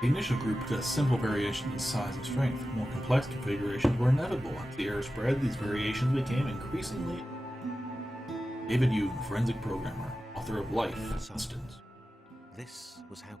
The initial group possessed simple variations in size and strength. More complex configurations were inevitable. As the era spread, these variations became increasingly... David Hume, forensic programmer, author of Life, for instance. This was how...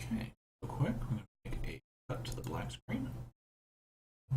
Okay, real quick, I'm going to make a cut to the black screen,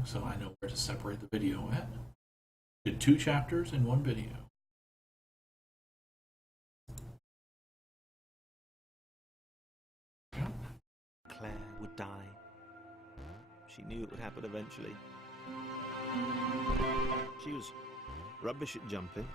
so I know where to separate the video at. Did 2 chapters in 1 video. Claire would die. She knew it would happen eventually. She was rubbish at jumping,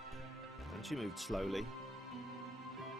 and she moved slowly.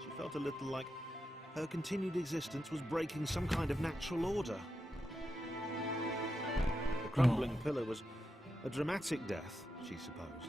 She felt a little like her continued existence was breaking some kind of natural order. The crumbling pillar was a dramatic death, she supposed.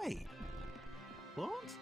Wait, what?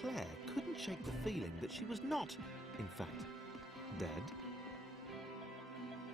Claire couldn't shake the feeling that she was not, in fact, dead.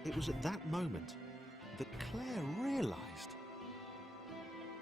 It was at that moment that Claire realised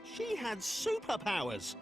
she had superpowers.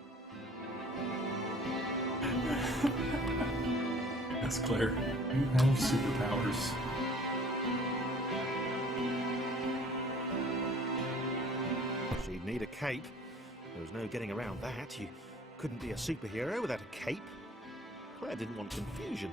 Yes, Claire, you have superpowers. She'd need a cape. There was no getting around that. You couldn't be a superhero without a cape. Claire didn't want confusion.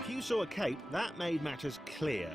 If you saw a cape, that made matters clear.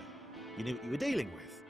You knew what you were dealing with.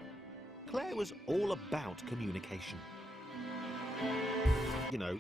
Claire was all about communication. You know,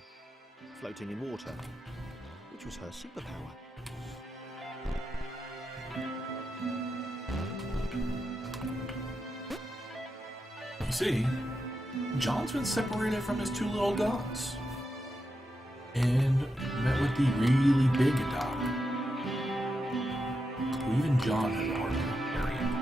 floating in water, which was her superpower. You see, John's been separated from his 2 little gods and met with the really big dog, who even John had a hard time carrying.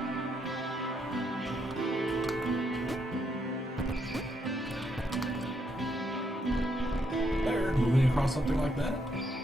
There, moving across something like that,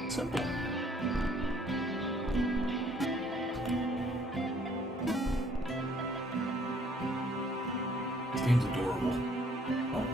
simple. This game's adorable. Oh.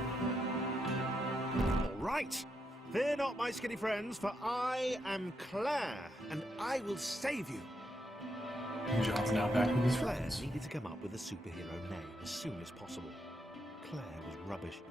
All right. Fear not, my skinny friends, for I am Claire, and I will save you. And John's now back with his Claire friends. needed to come up with a superhero name as soon as possible. Claire was rubbish.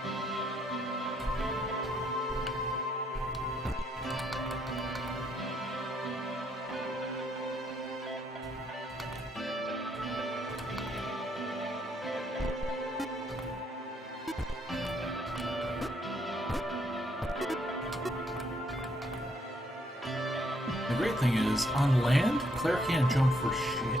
The great thing is, on land, Claire can't jump for shit.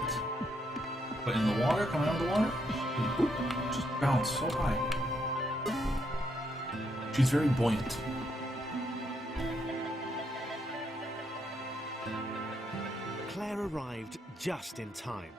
But in the water, coming out of the water, boop, just bounce so high. She's very buoyant. Claire arrived just in time,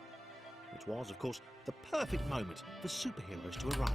which was, of course, the perfect moment for superheroes to arrive.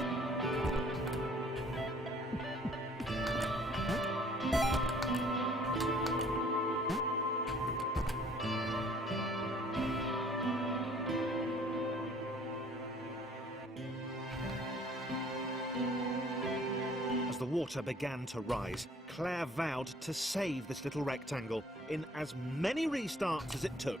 As the water began to rise, Claire vowed to save this little rectangle in as many restarts as it took.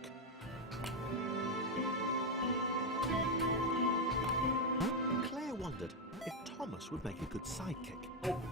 Claire wondered if Thomas would make a good sidekick. Oh,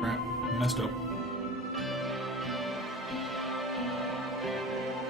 crap, messed up.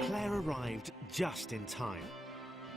Claire arrived just in time,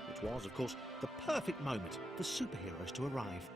which was, of course, the perfect moment for superheroes to arrive.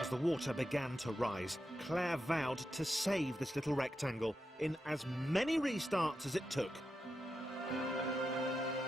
As the water began to rise, Claire vowed to save this little rectangle in as many restarts as it took.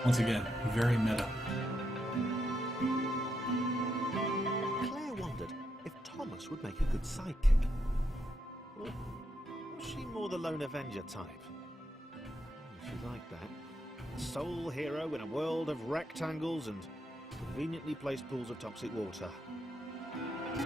Once again, very meta. Claire wondered if Thomas would make a good sidekick. Or was she more the lone Avenger type? like that. A sole hero in a world of rectangles and conveniently placed pools of toxic water. There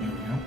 we go.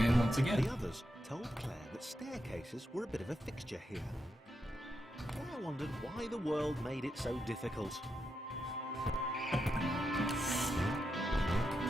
And once again, The others told Claire that staircases were a bit of a fixture here. Claire wondered why the world made it so difficult.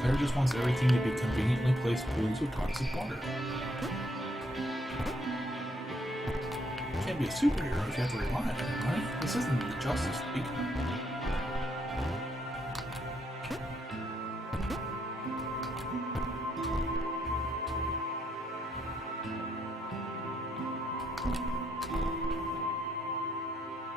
Claire just wants everything to be conveniently placed pools of toxic water. You can't be a superhero if you have to rely on it, right? This isn't the Justice League.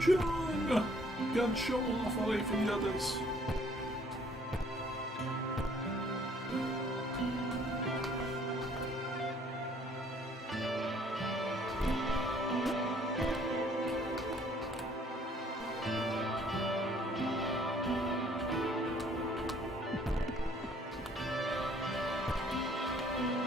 John! Gotta show off away from the others.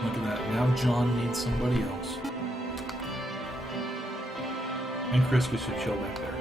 Look at that. Now John needs somebody else. And Chris should chill back there.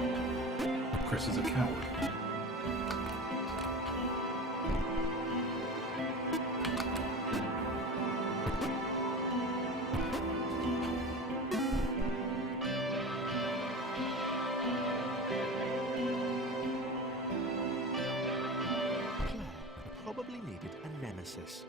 Chris is a coward. Claire probably needed a nemesis,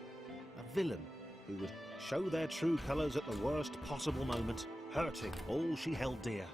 a villain who would show their true colours at the worst possible moment, hurting all she held dear.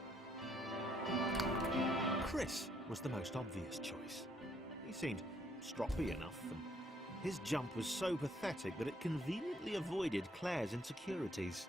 Chris was the most obvious choice. He seemed stroppy enough, and his jump was so pathetic that it conveniently avoided Claire's insecurities.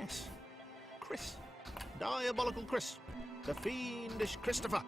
Yes, Chris. Diabolical Chris. The fiendish Christopher.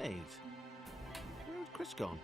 Wait, where had Chris gone?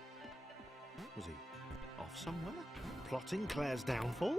Was he off somewhere, plotting Claire's downfall?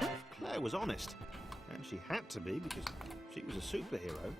If Claire was honest, and she had to be because she was a superhero,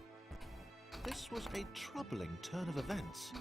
this was a troubling turn of events.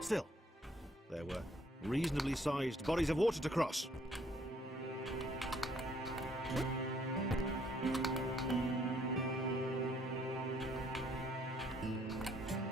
Still, there were reasonably sized bodies of water to cross.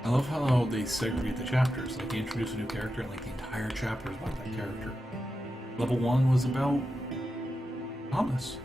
I love how they segregate the chapters. Like, they introduce a new character, and like the entire chapter is about that character. Level 1 was about Thomas.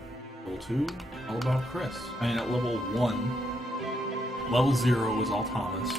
Level 2, all about Chris. I mean, at level 1, level 0 was all Thomas.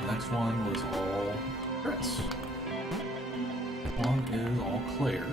The next one was all Chris. One is all Claire.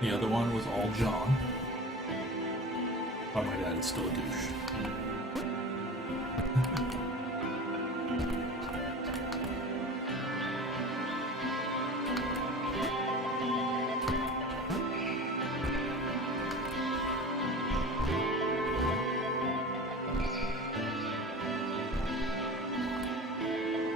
The other one was all John. Oh, my dad is still a douche.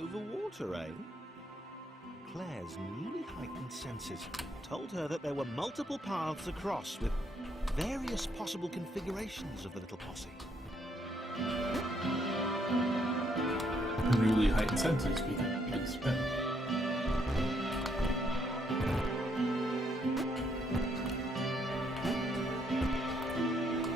over water, eh? Claire's newly heightened senses told her that there were multiple paths across with various possible configurations of the little posse. Newly heightened senses begin to spin.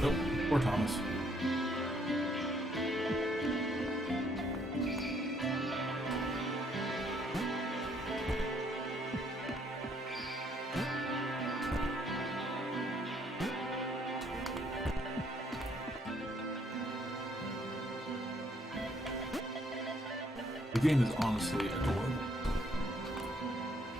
Nope, poor Thomas. The game is honestly adorable.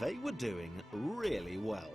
They were doing really well.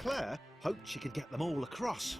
Claire hoped she could get them all across.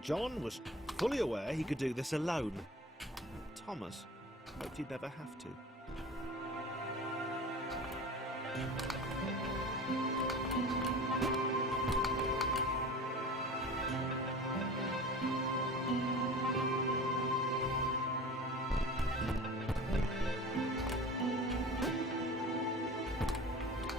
John was fully aware he could do this alone. Thomas hoped he'd never have to.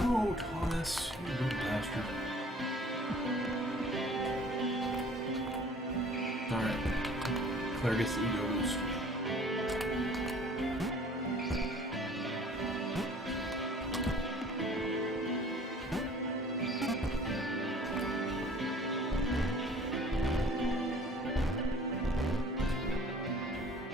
Oh, Thomas, you little bastard. Alright. Claire gets the ego boost.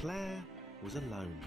Claire was alone,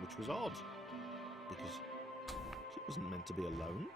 which was odd, because she wasn't meant to be alone.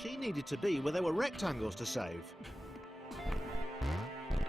She needed to be where there were rectangles to save.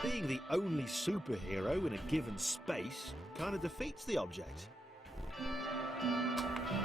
Being the only superhero in a given space kind of defeats the object.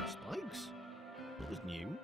Spikes? It was new.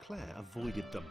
Claire avoided them.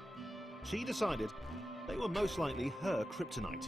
She decided they were most likely her kryptonite.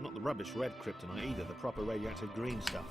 Not the rubbish red kryptonite either, the proper radioactive green stuff.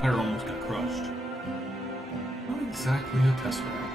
Claire almost got crushed. Not exactly a tesseract.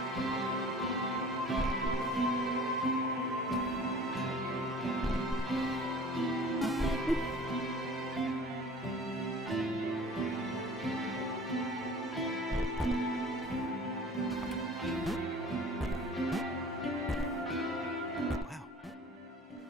Wow.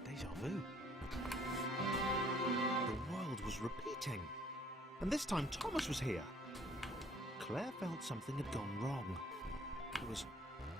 Deja vu. The world was repeating. And this time Thomas was here. Claire felt something had gone wrong. There was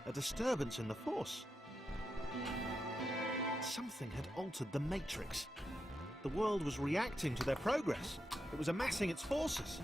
a disturbance in the force. Something had altered the matrix. The world was reacting to their progress. It was amassing its forces.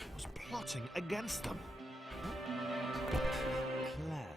It was plotting against them. Claire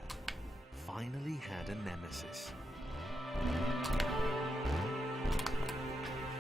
finally had a nemesis.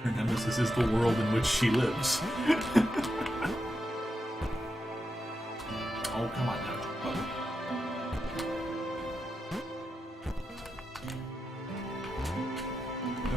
Her nemesis is the world in which she lives. Oh, come on now. Oh.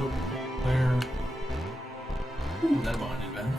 Nope. Claire. Ooh, that bonded Ben.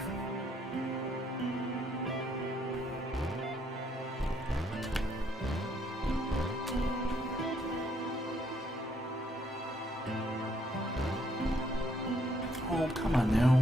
Oh, come on now.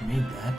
You made that.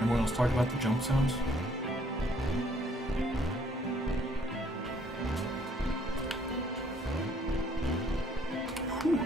Everyone else talk about the jump sounds? Whew.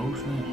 Oh, snap.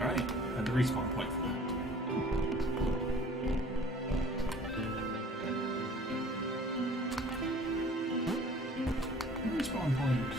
Alright, had to respawn point for that. Respawn point.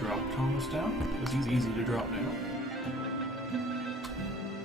Drop Thomas down, because he's easy to drop down.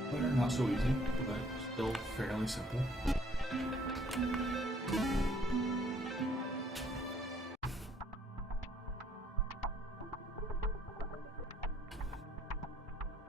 Claire, not so easy, but still fairly simple.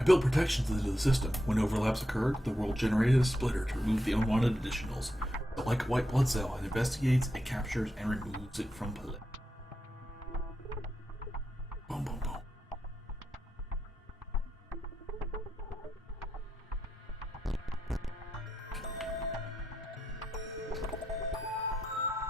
I built protections into the system. When overlaps occurred, the world generated a splitter to remove the unwanted additionals. But like a white blood cell, it investigates, it captures, and removes it from play. Boom, boom, boom.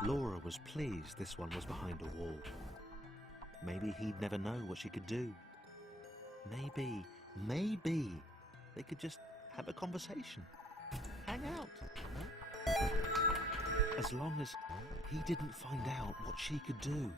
Laura was pleased this one was behind a wall. Maybe he'd never know what she could do. Maybe they could just have a conversation. Hang out. As long as he didn't find out what she could do.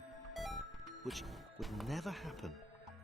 Which would never happen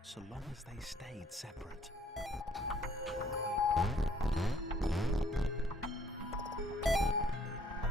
so long as they stayed separate.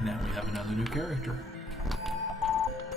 Now we have another new character,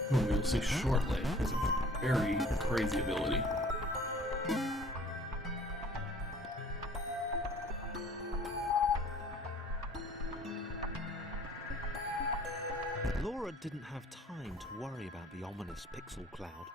who we'll see shortly. Has a very crazy ability. Laura didn't have time to worry about the ominous pixel cloud.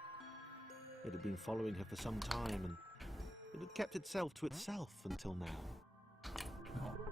It had been following her for some time, and it had kept itself to itself until now.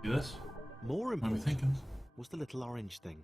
Do this? More What are we important thinking? was the little orange thing,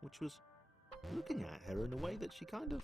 which was looking at her in a way that she kind of,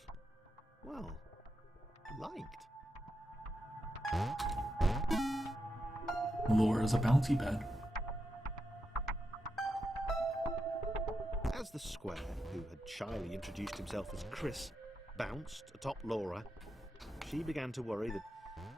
well, liked. Laura's a bouncy bed. As the square, who had shyly introduced himself as Chris, bounced atop Laura, she began to worry that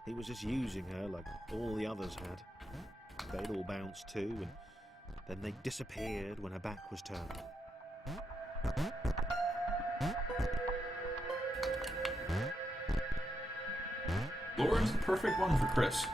he was just using her like all the others had. They'd all bounced too, and then they disappeared when her back was turned. Laura's the perfect one for Chris.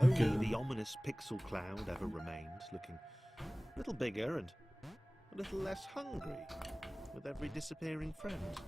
Only Okay. the ominous pixel cloud ever remained, looking a little bigger and a little less hungry with every disappearing friend.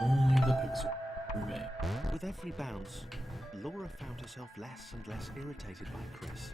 Only the pixel remain. With every bounce, Laura found herself less and less irritated by Chris.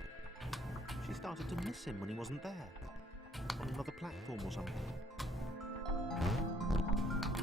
She started to miss him when he wasn't there, on another platform or something.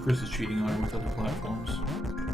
Chris is cheating on her with other platforms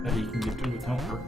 that he can get to without her.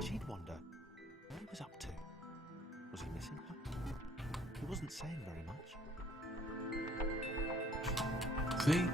She'd wonder what he was up to. Was he missing her? He wasn't saying very much. See?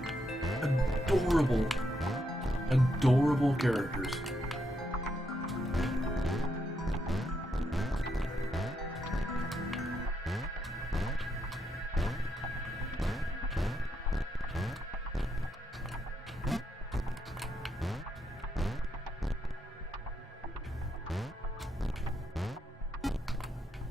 Adorable. Adorable characters.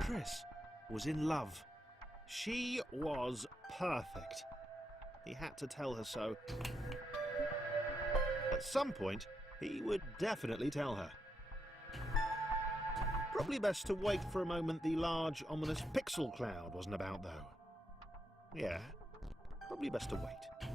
Chris was in love. She was perfect. He had to tell her so. At some point, he would definitely tell her. Probably best to wait for a moment the large, ominous pixel cloud wasn't about, though. Yeah, probably best to wait.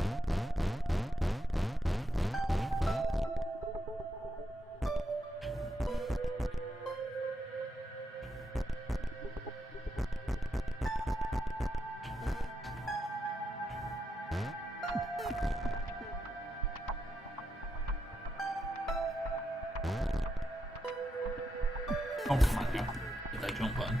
Oh, come on now. Hit that jump button.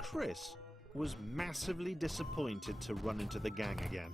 Chris was massively disappointed to run into the gang again.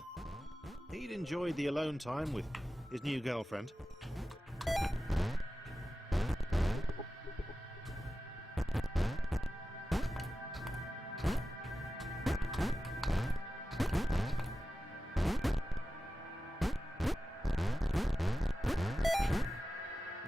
He'd enjoyed the alone time with his new girlfriend.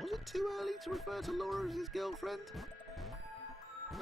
Was it too early to refer to Laura as his girlfriend?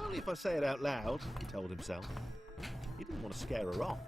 Only if I say it out loud, he told himself. He didn't want to scare her off.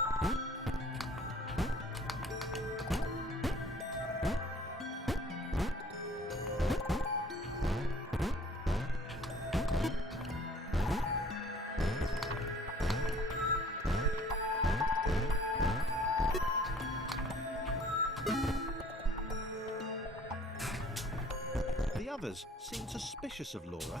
The others seemed suspicious of Laura,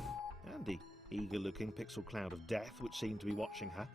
and the eager-looking pixel cloud of death which seemed to be watching her.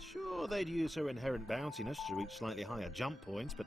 Sure, they'd use her inherent bounciness to reach slightly higher jump points, but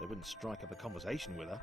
they wouldn't strike up a conversation with her.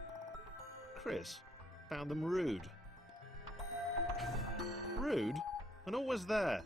Chris found them rude. Rude, and always there.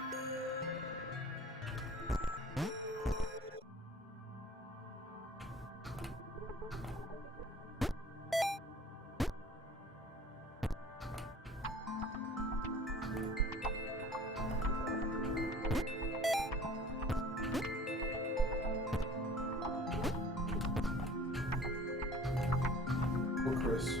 Poor Chris.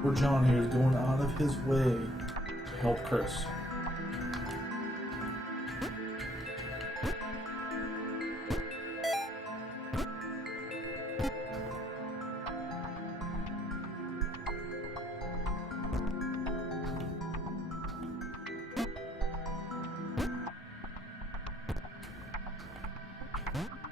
Poor John here is going out of his way to help Chris.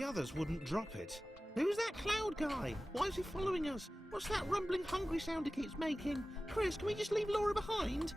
the others wouldn't drop it. Who's that cloud guy? Why is he following us? What's that rumbling hungry sound he keeps making? Chris, can we just leave Laura behind?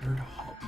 Third hobby.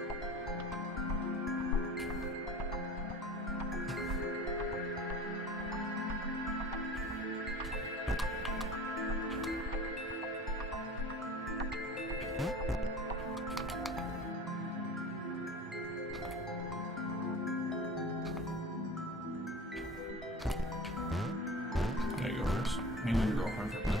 There you go, Chris. Hang with your girlfriend for a minute.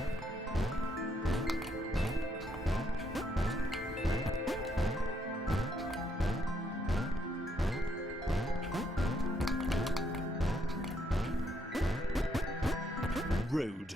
Rude.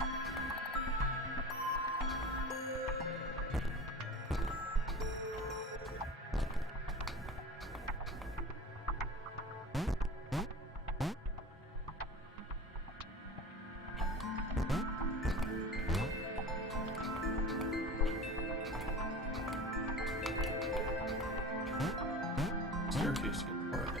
Staircase to get part of it.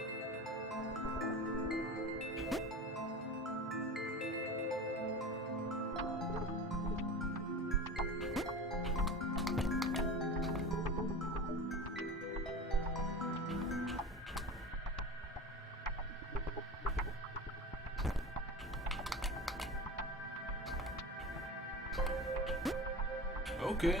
Okay.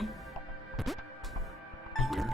That's weird.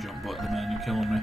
Jump button, man, you're killing me.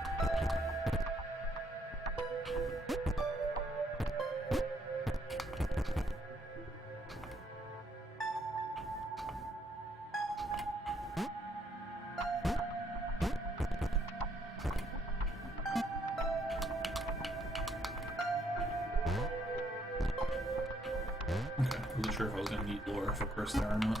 Okay, wasn't sure if I was gonna need Laura for Chris there or not.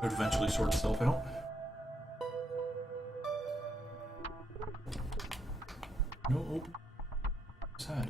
It would eventually sort itself out. No, open. Sad.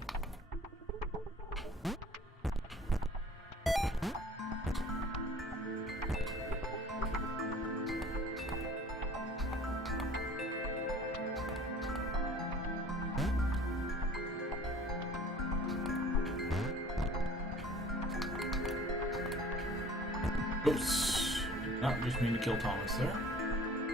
Oops. Did not just mean to kill Thomas there.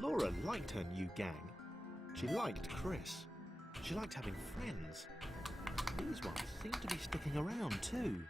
Laura liked her new gang. She liked Chris. She liked having friends. These ones seem to be sticking around too.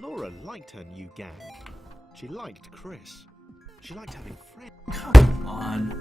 Laura liked her new gang. She liked Chris. She liked having friends. Come on.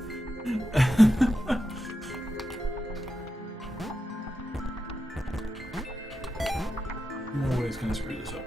I'm always gonna screw this up.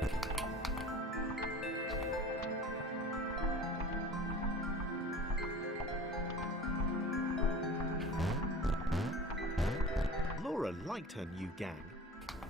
Laura liked her new gang.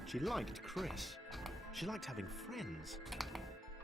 She liked Chris. She liked having friends.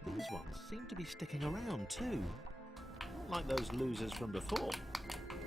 These ones seem to be sticking around too. Not like those losers from before.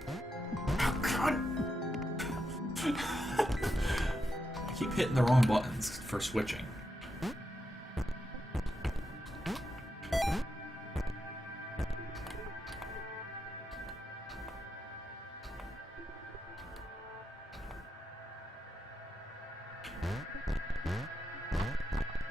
Oh, God. I keep hitting the wrong buttons for switching.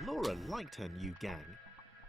Laura liked her new gang.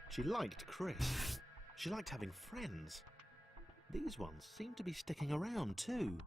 She liked Chris. She liked having friends. These ones seem to be sticking around too.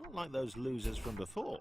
Not like those losers from before.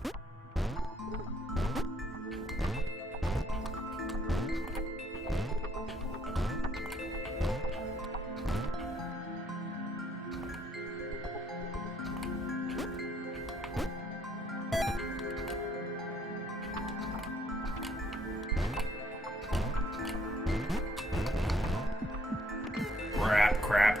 Crap.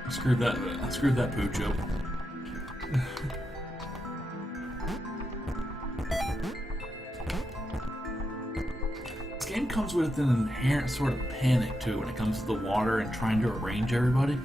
I screwed that pooch up. This game comes with an inherent sort of panic too when it comes to the water and trying to arrange everybody.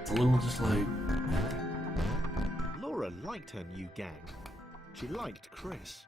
It's a little just like... Laura liked her new gang. She liked Chris.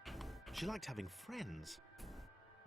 She liked having friends.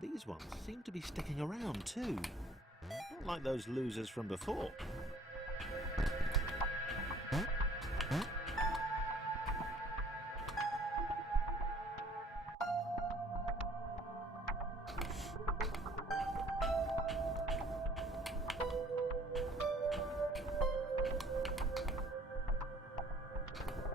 These ones seem to be sticking around too. Not like those losers from before.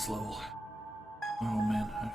this level. Oh man, I've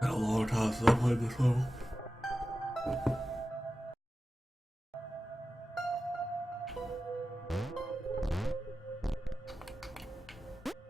had a long time since I played this level.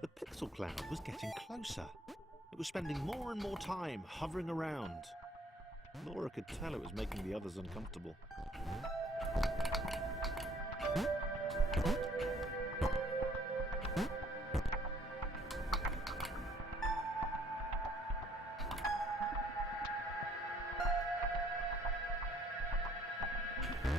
The pixel cloud was getting closer. It was spending more and more time hovering around. Laura could tell it was making the others uncomfortable.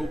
Oh.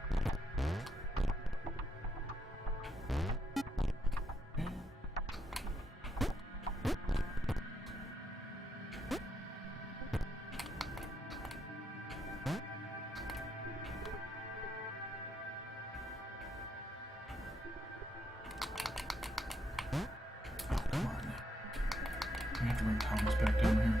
I have to bring Thomas back down here.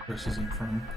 Chris is in front of him.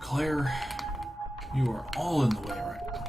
Claire, you are all in the way right now.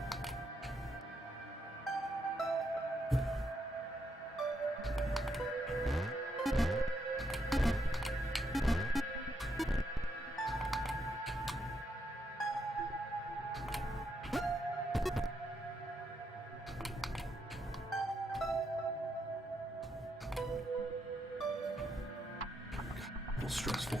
A little stressful.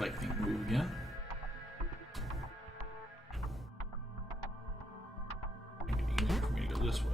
Lightning move again. Make it easier for me to go this way.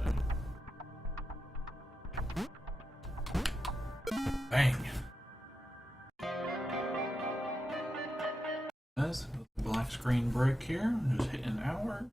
Bang! As the black screen break here, just hitting an hour.